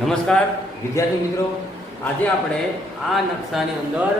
નમસ્કાર વિદ્યાર્થી મિત્રો, આજે આપણે આ નકશાની અંદર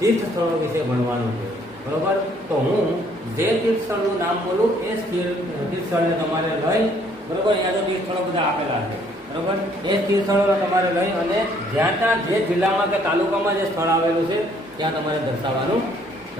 તીર્થ સ્થળો વિશે ભણવાનું છે, બરોબર? તો હું જે તીર્થ સ્થળનું નામ બોલું એ તીર્થ સ્થળને તમારે લઈ, બરોબર? અહીંયા તો તીર્થ સ્થળો બધા આપેલા છે, બરોબર? એ તીર્થ સ્થળો તમારે લઈ અને જ્યાં ત્યાં જે જિલ્લામાં કે તાલુકામાં જે સ્થળ આવેલું છે ત્યાં તમારે દર્શાવવાનું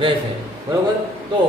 રહેશે, બરોબર? તો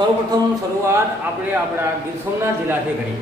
સૌપ્રથમ શરૂઆત આપણે આપણા ગીર સોમનાથ જિલ્લાથી કરી.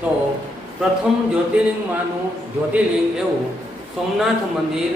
તો પ્રથમ જ્યોતિર્લિંગમાંનું જ્યોતિર્લિંગ એવું સોમનાથ મંદિર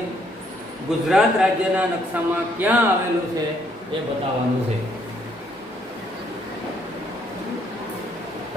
ગુજરાત રાજ્યના નકશામાં ક્યાં આવેલું છે એ બતાવવાનું છે.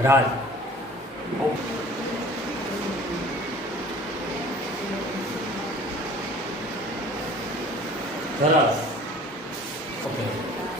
રાજ સરસ, ઓકે,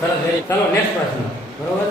સરસ. ચાલો નેક્સ્ટ પ્રશ્ન, બરોબર?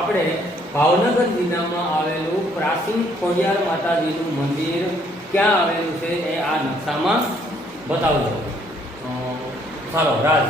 આપણે ભાવનગર જિલ્લામાં આવેલું પ્રાચીન ખોડિયાર માતાજીનું મંદિર ક્યાં આવેલું છે એ આ નકશામાં બતાવજો. ચાલો રાજ.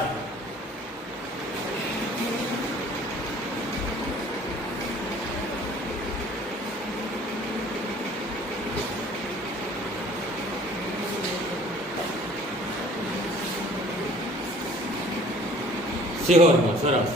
સિહોરમાં. સરસ.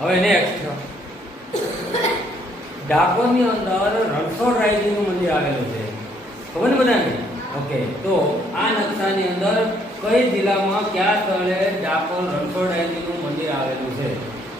હવે નેક્સ્ટ, ડાકોરની અંદર રણછોડરાયજીનું મંદિર આવેલું છે, ખબર ને બધાને? ઓકે, તો આ નકશાની અંદર કઈ જિલ્લામાં કયા સ્થળે ડાકોર રણછોડરાયજીનું મંદિર આવેલું છે,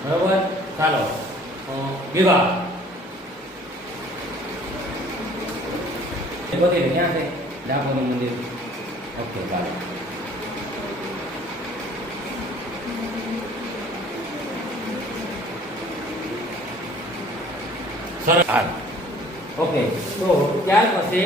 બરોબર? ચાલો વિભાગ એ બધી ક્યાં છે ડાકોરનું મંદિર? ઓકે, ચાલો. સરસ. ઓકે, તો ત્યાર પછી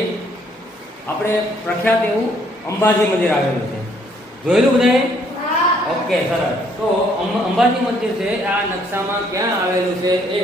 આપણે પ્રખ્યાત એવું અંબાજી મંદિર આવેલું છે, જોયેલું બધાએ? ઓકે, સરસ. તો અંબાજી મંદિર છે આ નકશામાં ક્યાં આવેલું છે એ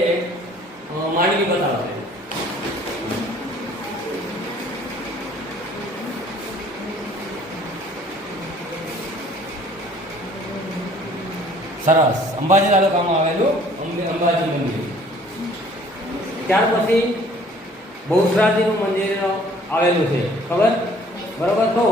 માંડવી બતાવશે. સરસ. અંબાજી તાલુકામાં આવેલું અંબાજી મંદિર. ત્યાર પછી બહુચરાજીનું મંદિર આવેલું છે, ખબર? બરોબર. તો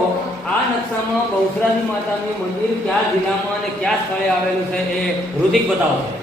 આ નકશામાં બહુચરાજી માતાનું મંદિર કયા જિલ્લામાં અને કયા સ્થળે આવેલું છે એ ઋતિક બતાવશે.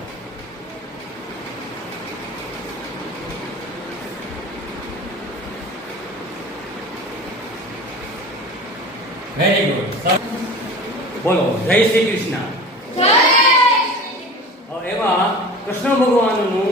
Very good. બોલો જય શ્રી કૃષ્ણ. એમાં કૃષ્ણ ભગવાનનું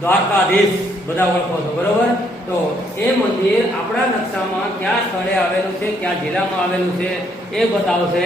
દ્વારકાધીશ બધા ઓળખો છો, બરોબર? તો એ મંદિર આપણા નકશામાં કયા સ્થળે આવેલું છે, કયા જિલ્લામાં આવેલું છે એ બતાવશે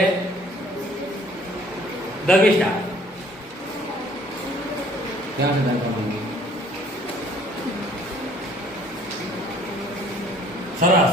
દગીસ્ટા. ક્યાં છે મંદિર? સરસ.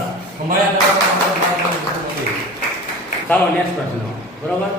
ચાલો નેક્સ્ટ પ્રશ્ન, બરોબર?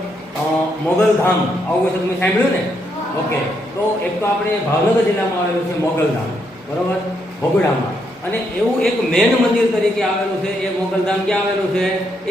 મોગલધામ, આવું તમે સાંભળ્યું ને? ઓકે, તો એક તો આપણે ભાવનગર જિલ્લામાં આવેલું છે મોગલધામ, બરોબર? ભોગડામાં. અને એવું એક મેન મંદિર તરીકે આવેલું છે એ મોગલધામ ક્યાં આવેલું છે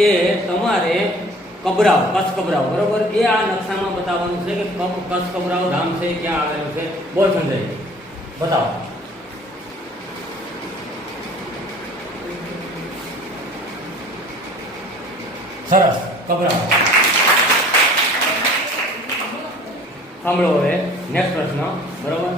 એ તમારે કબરાવ, કચ્છ કબરાવ, બરોબર? એ આ નકશામાં બતાવવાનું છે કે કચ્છ કબરાવ ધામ છે ક્યાં આવેલું છે. બોલ સંજય, બતાવો. સરસ. કબરાવ. સાંભળો હવે નેક્સ્ટ પ્રશ્ન, બરોબર?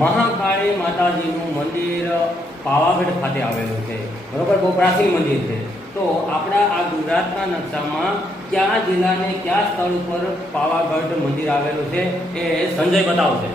મહાકાળી માતાજીનું મંદિર પાવાગઢ ખાતે આવેલું છે, બરોબર? બહુ પ્રાચીન મંદિર છે. તો આપણા આ ગુજરાતના નકશામાં કયા જિલ્લાને કયા સ્થળ ઉપર પાવાગઢ મંદિર આવેલું છે એ સંજય બતાવશે.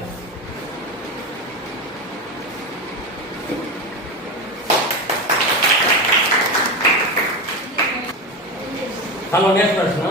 ચાલો નેક્સ્ટ પ્રશ્ન.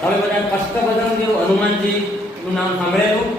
તમે બધા કષ્ટભંજન દેવ હનુમાનજી નું નામ સાંભળેલું?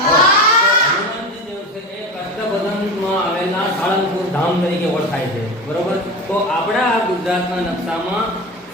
હનુમાનજી દેવ છે એ કષ્ટભંજનમાં આવેલા સાળંગપુર ધામ તરીકે ઓળખાય છે, બરોબર? તો આપણા આ ગુજરાતના નકશામાં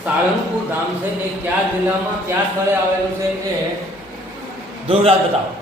સાળંગપુર ધામ છે એ કયા જિલ્લામાં કયા સ્થળે આવેલું છે એ ધ્રુવરાજ બતાવો.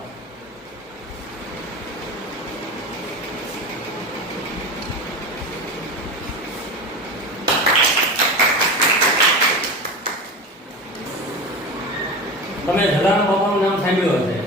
તમે જલારામ બાપાનું નામ સાંભળ્યું હશે,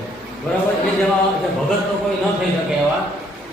બરાબર? એ જેવા ભગત તો કોઈ ન થઈ શકે એવા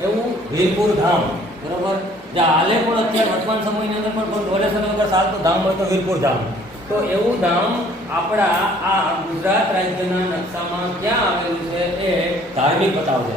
એવું વીરપુર ધામ, બરાબર? જે હાલે પણ અત્યારે વર્તમાન સમયની અંદર પણ ડોનેશન વગર ચાલતું ધામ હોય તો વીરપુર ધામ. તો એવું ધામ આપણા આ ગુજરાત રાજ્યના નકશામાં ક્યાં આવેલું છે એ ધાર્મિક બતાવશે.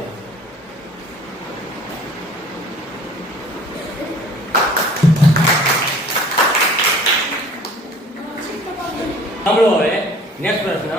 સાંભળો હવે નેક્સ્ટ પ્રશ્ન.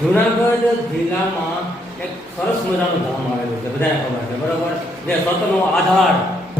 જુનાગઢ જિલ્લામાં એક સરસ મજાનું ધામ આવેલું છે, બધાને ખબર છે બરોબર, જે સતનો આધાર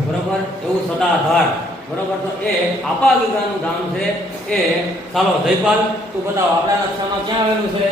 બરોબર, એવું સતાધાર બરોબર. તો એ આપા ગીગાનું ધામ છે. એ ચાલો જયપાલ તું બતાવો આપણા નકશામાં ક્યાં આવેલું છે.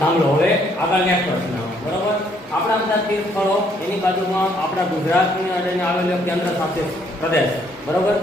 સાંભળો હવે આગળ નેક્સ્ટ પ્રશ્ન બરોબર. આપણા બધા તીર્થ સ્થળો એની બાજુમાં આપણા ગુજરાતની અંદર આવેલો કેન્દ્ર શાસિત પ્રદેશ બરોબર,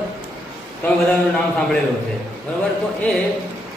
તમે બધાનું નામ સાંભળેલું છે બરોબર. તો એ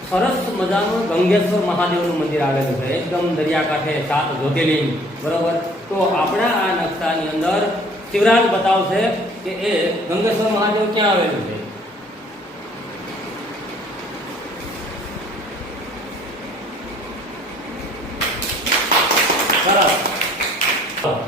સરસ મજાનું ગંગેશ્વર મહાદેવનું મંદિર આવેલું છે, એકદમ દરિયાકાંઠે 7 જ્યોતિર્લિંગ બરોબર. તો આપણા આ નકશાની અંદર શિવરાજ બતાવશે કે એ ગંગેશ્વર મહાદેવ ક્યાં આવેલું છે.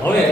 હવે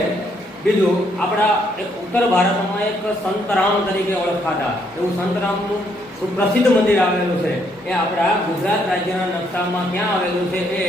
બીજું આપણા એક ઉત્તર ભારતમાં એક સંતરામ તરીકે ઓળખાતા એવું સંતરામનું સુપ્રસિદ્ધ મંદિર આવેલું છે. એ આપણા ગુજરાત રાજ્યના નકશામાં ક્યાં આવેલું છે એ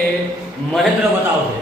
મહેન્દ્ર બતાવશે.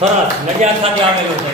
સરસ, નડિયાદ ખાતે આવેલું છે.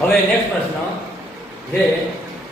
હવે નેક્સ્ટ પ્રશ્ન, જે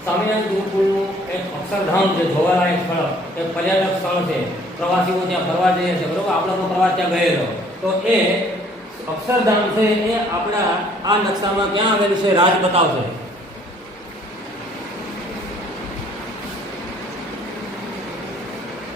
સ્વામિનારાયણ ગુરુકુળનું એક અક્ષરધામ છે, જોવાલાયક સ્થળ, એક પર્યટક સ્થળ છે, પ્રવાસીઓ ત્યાં ફરવા જઈએ છે બરોબર, આપણો તો પ્રવાસ ત્યાં ગયેલો. તો એ અક્ષરધામ છે એ આપણા આ નકશામાં ક્યાં આવેલું છે રાજ બતાવશે.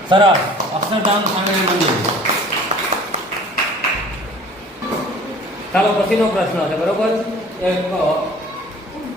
સરસ, અક્ષરધામ સ્વામિનારાયણ મંદિર. ચાલો પછીનો પ્રશ્ન છે બરોબર. એક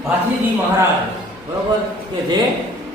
ભાથીજી મહારાજ બરોબર, કે જે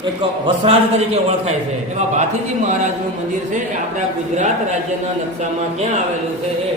એક વસરાજ તરીકે ઓળખાય છે, એવા ભાથીજી મહારાજનું મંદિર છે એ આપણા ગુજરાત રાજ્યના નકશામાં ક્યાં આવેલું છે એ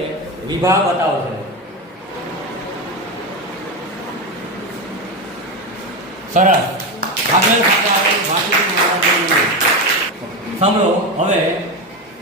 વિભાગ બતાવશે. સરસ, આગળ ખાતે આવેલું ભાથીજી મહારાજનું મંદિર. સાંભળો હવે,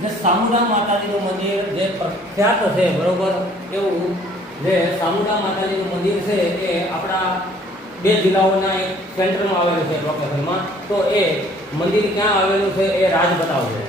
જે સામુંડા માતાજીનું મંદિર જે પ્રખ્યાત છે બરોબર, એવું જે સામુંડા માતાજીનું મંદિર છે એ આપણા 2 જિલ્લાઓના એક સેન્ટરમાં આવેલું છે લોકેશનમાં. તો એ મંદિર ક્યાં આવેલું છે એ રાજ બતાવશે.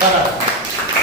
સરસ,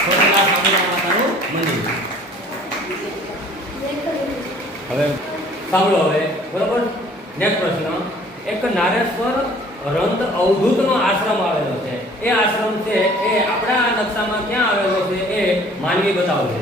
સામુંડા માતાનું મંદિર. હવે સાંભળો હવે બરોબર. નેક્સ્ટ પ્રશ્ન, એક નારેશ્વર રંત અવધૂતનો આશ્રમ આવેલો છે. એ આશ્રમ છે એ આપણા નકશામાં ક્યાં આવેલો છે એ માનવી બતાવશે.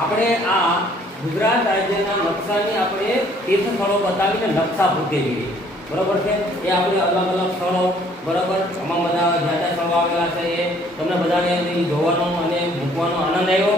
આપણે આ ગુજરાત રાજ્યના નકશાની આપણે તીર્થ સ્થળો બતાવીને નકશા પૂરી દીધી બરોબર છે. એ આપણે અલગ અલગ સ્થળો બરોબર, આમાં બધા જ્યાં જ્યાં સ્થળો આવેલા છે એ તમને બધાને જોવાનો અને મૂકવાનો આનંદ આવ્યો.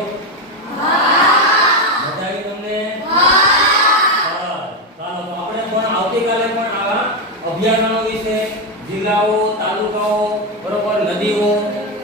મજા આવી તમને? ચાલો તો આપણે પણ આવતીકાલે પણ આવા અભયારણ્યો વિશે, જિલ્લાઓ, તાલુકાઓ બરોબર, નદીઓ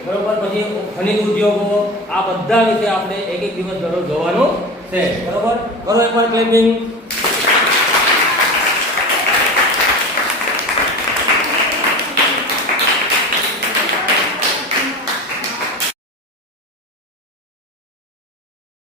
બરોબર, પછી ખનિજ ઉદ્યોગો, આ બધા વિશે આપણે એક દિવસ દરરોજ જોવાનું છે બરોબર. કરો એકવાર ક્લેપિંગ.